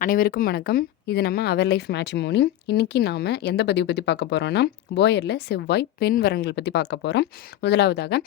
அனைவருக்கும் வணக்கம். இது நம்ம அவர் லைஃப் மேட்ரிமோனி. இன்னைக்கு நாம எந்த பதிவு பத்தி பார்க்க போறோம்னா, போயர்ல செவ்வாய் பெண் வரன்கள் பத்தி பார்க்க போறோம். முதலாவதாக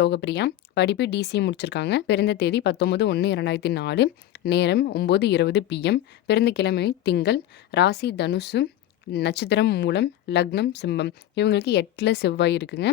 லோகப்பிரியா. படிப்பு டிசி முடிச்சிருக்காங்க. பிறந்த தேதி 19/1/2004. நேரம் 9:20 PM. பிறந்த கிழமை திங்கள். ராசி தனுசு. நட்சத்திரம் மூலம். லக்னம் சிம்மம். இவங்களுக்கு 8ல செவ்வாய் இருக்குங்க.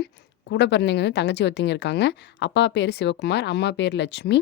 கூட பிறந்தவங்க வந்து தங்கச்சி ஒருத்தங்க இருக்காங்க. அப்பா பேர் சிவகுமார், அம்மா பேர் லட்சுமி.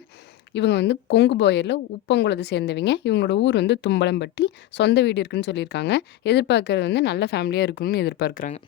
இவங்க வந்து கொங்கு போயர்ல உப்பங்குளத்தை சேர்ந்தவங்க. இவங்களோட ஊர் வந்து தும்பலம்பட்டி. சொந்த வீடு இருக்குன்னு சொல்லியிருக்காங்க. எதிர்பார்க்கறது வந்து நல்ல ஃபேமிலியாக இருக்கணும்னு எதிர்பார்க்குறாங்க.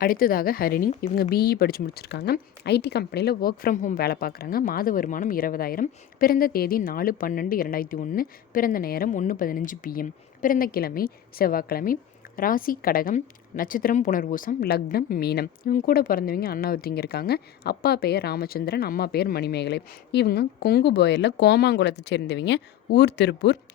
அடுத்ததாக ஹரிணி. இவங்க பிஇ படித்து முடிச்சிருக்காங்க. ஐடி கம்பெனியில் ஒர்க் ஃப்ரம் ஹோம் வேலை பார்க்குறாங்க. மாத வருமானம் 20,000. பிறந்த தேதி 4/12/2001. பிறந்த நேரம் 1:15 PM. பிறந்த கிழமை செவ்வாய்க்கிழமை. ராசி கடகம். நட்சத்திரம் புனர்பூசம். லக்னம் மீனம். இவங்க கூட பிறந்தவங்க அண்ணா ஒருத்தங்க இருக்காங்க. அப்பா பெயர் ராமச்சந்திரன், அம்மா பெயர் மணிமேகலை. இவங்க கொங்கு போயரில் கோமாங்குளத்தை சேர்ந்தவங்க. ஊர் திருப்பூர்.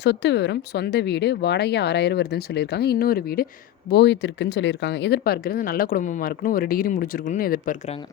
சொத்து விவரம் சொந்த வீடு, வாடகை 6,000 வருதுன்னு சொல்லியிருக்காங்க. இன்னொரு வீடு போகித்திருக்குன்னு சொல்லியிருக்காங்க. எதிர்பார்க்கறது நல்ல குடும்பமாக இருக்கணும், ஒரு டிகிரி முடிச்சிருக்கணும்னு எதிர்பார்க்குறாங்க.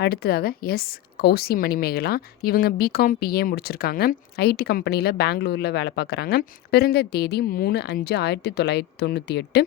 அடுத்ததாக கௌசி மணிமேகலா. இவங்க பிகாம் பிஏ முடிச்சிருக்காங்க. ஐடி கம்பெனியில் பெங்களூரில் வேலை பார்க்குறாங்க. பிறந்த தேதி 3/5/1998.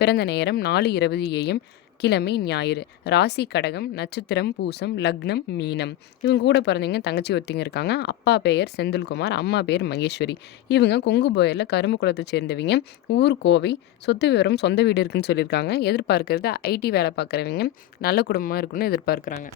பிறந்த நேரம் 4:20 AM. கிழமை ஞாயிறு. ராசி கடகம். நட்சத்திரம் பூசம். லக்னம் மீனம். இவங்க கூட பிறந்தவங்க தங்கச்சி ஒருத்தங்க இருக்காங்க. அப்பா பெயர் செந்தில்குமார், அம்மா பெயர் மகேஸ்வரி. இவங்க கொங்கு போயரில் கரும்பு குளத்தை சேர்ந்தவங்க. ஊர் கோவை. சொத்து விவரம் சொந்த வீடு இருக்குன்னு சொல்லியிருக்காங்க. எதிர்பார்க்கறது ஐடி வேலை பார்க்குறவங்க நல்ல குடும்பமாக இருக்குன்னு எதிர்பார்க்குறாங்க.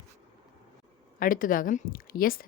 அடுத்ததாக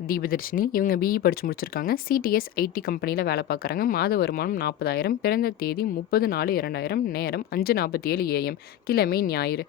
தீபதர்ஷினி. இவங்க பிஇ படித்து முடிச்சிருக்காங்க. சிடிஎஸ் ஐடி கம்பெனியில் வேலை பார்க்குறாங்க. மாத வருமானம் 40,000. பிறந்த தேதி 30/4/2000. நேரம் 5:47 AM. கிழமை ஞாயிறு.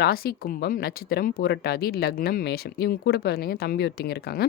ராசி கும்பம். நட்சத்திரம் பூரட்டாதி. லக்னம் மேஷம். இவங்க கூட பிறந்தவங்க தம்பி ஒருத்தங்க இருக்காங்க.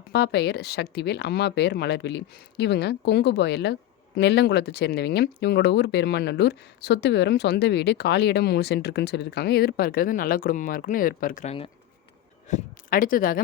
அப்பா பெயர் சக்திவேல், அம்மா பெயர் மலர்விழி. இவங்க கொங்கு போயரில் நெல்லங்குளத்தை சேர்ந்தவங்க. இவங்களோட ஊர் பெருமாநல்லூர். சொத்து விவரம் சொந்த வீடு, காலியிடம் 3 சென்ட் இருக்குன்னு சொல்லியிருக்காங்க. எதிர்பார்க்கறது நல்ல குடும்பமாக இருக்குன்னு எதிர்பார்க்குறாங்க. அடுத்ததாக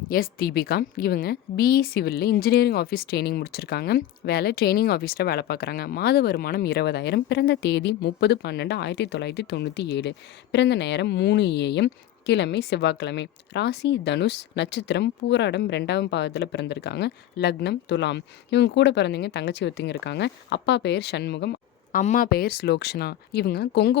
தீபிகா. இவங்க பிஇ சிவிலில் இன்ஜினியரிங் ஆஃபீஸ் ட்ரைனிங் முடிச்சிருக்காங்க. வேலை ட்ரைனிங் ஆஃபீஸில் வேலை பார்க்குறாங்க. மாத வருமானம் 20,000. பிறந்த தேதி 30/12/1997. பிறந்த நேரம் 3 AM. கிழமை செவ்வாய்க்கிழமை. ராசி தனுஷ். நட்சத்திரம் பூராடம் 2ஆம் பாகத்தில் பிறந்திருக்காங்க. லக்னம் துலாம். இவங்க கூட பிறந்தவங்க தங்கச்சி ஒருத்தங்க இருக்காங்க. அப்பா பெயர் சண்முகம், அம்மா பெயர் ஸ்லோக்ஷனா. இவங்க கொங்கு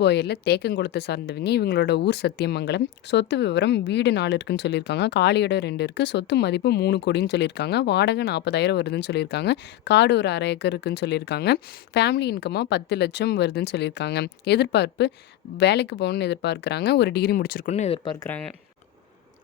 போயரில் தேக்கங்குளத்தை சார்ந்தவங்க. இவங்களோட ஊர் சத்தியமங்கலம். சொத்து விவரம் வீடு 4 இருக்குன்னு சொல்லியிருக்காங்க. காலி இடம் 2 இருக்குது. சொத்து மதிப்பு 3 கோடின்னு சொல்லியிருக்காங்க. வாடகை 40,000 வருதுன்னு சொல்லியிருக்காங்க. காடு ஒரு 1/2 ஏக்கர் இருக்குன்னு சொல்லியிருக்காங்க. ஃபேமிலி இன்கமாக 10 லட்சம் வருதுன்னு சொல்லியிருக்காங்க. எதிர்பார்ப்பு வேலைக்கு போகணுன்னு எதிர்பார்க்குறாங்க, ஒரு டிகிரி முடிச்சிருக்கணும்னு எதிர்பார்க்குறாங்க.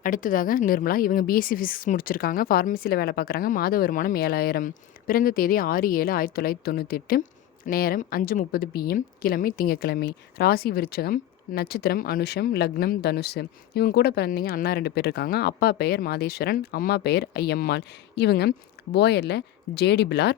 அடுத்ததாக நிர்மலா. இவங்க பிஎஸ்சி ஃபிசிக்ஸ் முடிச்சிருக்காங்க. ஃபார்மசியில் வேலை பார்க்குறாங்க. மாத வருமானம் 7,000. பிறந்த தேதி 6/7/1998. நேரம் 5:30 PM. கிழமை திங்கக்கிழமை. ராசி விருச்சகம். நட்சத்திரம் அனுஷம். லக்னம் தனுசு. இவங்க கூட பிறந்தவங்க அண்ணா 2 பேர் இருக்காங்க. அப்பா பெயர் மாதேஸ்வரன், அம்மா பெயர் ஐயம்மாள். இவங்க போயரில் ஜேடி பிலார்.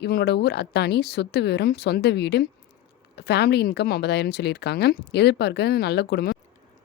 இவங்களோட ஊர் அத்தானி. சொத்து விவரம் சொந்த வீடு, ஃபேமிலி இன்கம் 50,000 சொல்லியிருக்காங்க. எதிர்பார்க்கறது நல்ல குடும்பம்,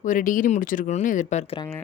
ஒரு டிகிரி முடிச்சிருக்கணும்னு எதிர்பார்க்குறாங்க.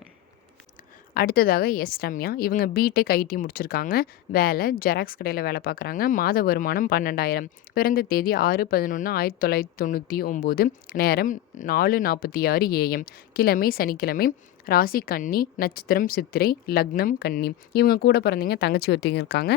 அடுத்ததாக ரம்யா. இவங்க பிடெக் ஐடி முடிச்சிருக்காங்க. வேலை ஜெராக்ஸ் கடையில் வேலை பார்க்குறாங்க. மாத வருமானம் 12,000. பிறந்த தேதி 6/11/1999. நேரம் 4:46 AM. கிழமை சனிக்கிழமை. ராசி கன்னி. நட்சத்திரம் சித்திரை. லக்னம் கன்னி. இவங்க கூட பிறந்தவங்க தங்கச்சி ஒருத்தங்க இருக்காங்க.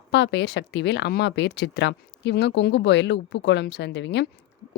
அப்பா பெயர் சக்திவேல், அம்மா பெயர் சித்ரா. இவங்க கொங்கு போயரில் உப்பு கோலம் சேர்ந்தவங்க.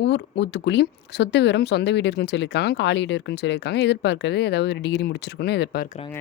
ஊர் ஊத்துக்குழி. சொத்து விவரம் சொந்த வீடு இருக்குன்னு சொல்லியிருக்காங்க. காலி வீடு இருக்குன்னு சொல்லியிருக்காங்க. எதிர்பார்க்கறது ஏதாவது ஒரு டிகிரி முடிச்சிருக்குன்னு எதிர்பார்க்குறாங்க.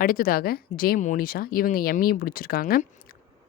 அடுத்ததாக மோனிஷா. இவங்க எம்இ முடிச்சிருக்காங்க.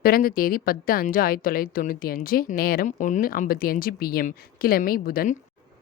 பிறந்த தேதி 10/5/1995. நேரம் 1:55 PM. கிழமை புதன்.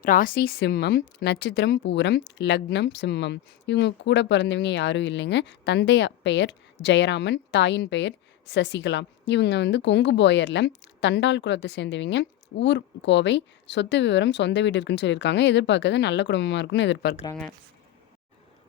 ராசி சிம்மம். நட்சத்திரம் பூரம். லக்னம் சிம்மம். இவங்க கூட பிறந்தவங்க யாரும் இல்லைங்க. தந்தை பெயர் ஜெயராமன், தாயின் பெயர் சசிகலா. இவங்க வந்து கொங்கு போயரில் தண்டால் குளத்தை சேர்ந்தவங்க. ஊர் கோவை. சொத்து விவரம் சொந்த வீடு இருக்குன்னு சொல்லியிருக்காங்க. எதிர்பார்க்கறது நல்ல குடும்பமாக இருக்குன்னு எதிர்பார்க்குறாங்க.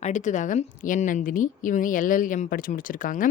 அடுத்ததாக நந்தினி. இவங்க LLM படித்து முடிச்சிருக்காங்க.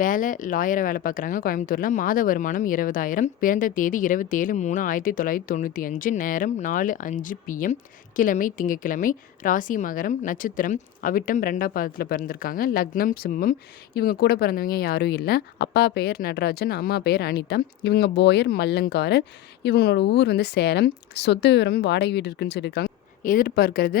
வேலை லாயரை வேலை பார்க்குறாங்க கோயம்புத்தூரில். மாத வருமானம் 20,000. பிறந்த தேதி 27/3/1995. நேரம் 4:05 PM. கிழமை திங்கக்கிழமை. ராசி மகரம். நட்சத்திரம் அவிட்டம் 2ஆம் பாதத்தில் பிறந்திருக்காங்க. லக்னம் சிம்மம். இவங்க கூட பிறந்தவங்க யாரும் இல்லை. அப்பா பெயர் நடராஜன், அம்மா பெயர் அனிதா. இவங்க போயர் மல்லங்காரர். இவங்களோட ஊர் வந்து சேலம். சொத்து விவரம் வாடகை வீடு இருக்குன்னு சொல்லியிருக்காங்க. எதிர்பார்க்கறது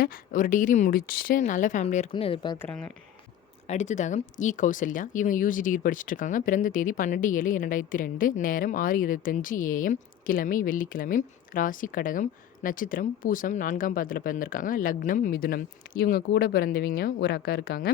ஒரு டிகிரி முடிச்சுட்டு நல்ல ஃபேமிலியாக இருக்குன்னு எதிர்பார்க்குறாங்க. அடுத்ததாக கௌசல்யா. இவங்க யூஜி டிகிரி படிச்சுட்டு இருக்காங்க. பிறந்த தேதி 12/7/2002. நேரம் 6:25 AM. கிழமை வெள்ளிக்கிழமை. ராசி கடகம். நட்சத்திரம் பூசம் 4ஆம் பாதத்தில் பிறந்திருக்காங்க. லக்னம் மிதுனம். இவங்க கூட பிறந்தவங்க ஒரு அக்கா இருக்காங்க.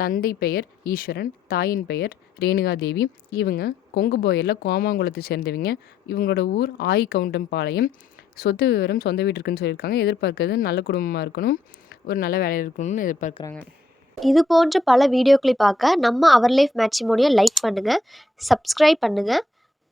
தந்தை பெயர் ஈஸ்வரன், தாயின் பெயர் ரேணுகாதேவி. இவங்க கொங்கு போயரில் கோமாங்குளத்தை சேர்ந்தவங்க. இவங்களோட ஊர் ஆயிக்கவுண்டம்பாளையம். சொத்து விவரம் சொந்த வீடு இருக்குன்னு சொல்லியிருக்காங்க. எதிர்பார்க்கறது நல்ல குடும்பமாக இருக்கணும், ஒரு நல்ல வேலையில் இருக்கணும்னு எதிர்பார்க்குறாங்க. இது போன்ற பல வீடியோக்களை பார்க்க நம்ம அவர் லைஃப் மேட்ரிமோனியை லைக் பண்ணுங்கள், சப்ஸ்கிரைப் பண்ணுங்கள்,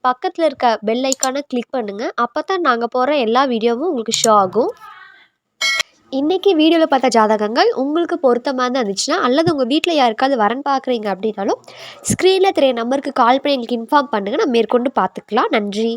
பக்கத்தில் இருக்க பெல் ஐக்கானை கிளிக் பண்ணுங்கள். அப்போ தான் நாங்கள் போடுற எல்லா வீடியோவும் உங்களுக்கு ஷோ ஆகும். இன்றைக்கி வீடியோவில் பார்த்த ஜாதகங்கள் உங்களுக்கு பொருத்தமாக இருந்துச்சுன்னா, அல்லது உங்கள் வீட்டில் யாருக்காவது வரன் பார்க்குறீங்க அப்படின்னாலும் ஸ்க்ரீனில் தெரிய நம்பருக்கு கால் பண்ணி எங்களுக்கு இன்ஃபார்ம் பண்ணுங்கள். நம்ம மேற்கொண்டு பார்த்துக்கலாம். நன்றி.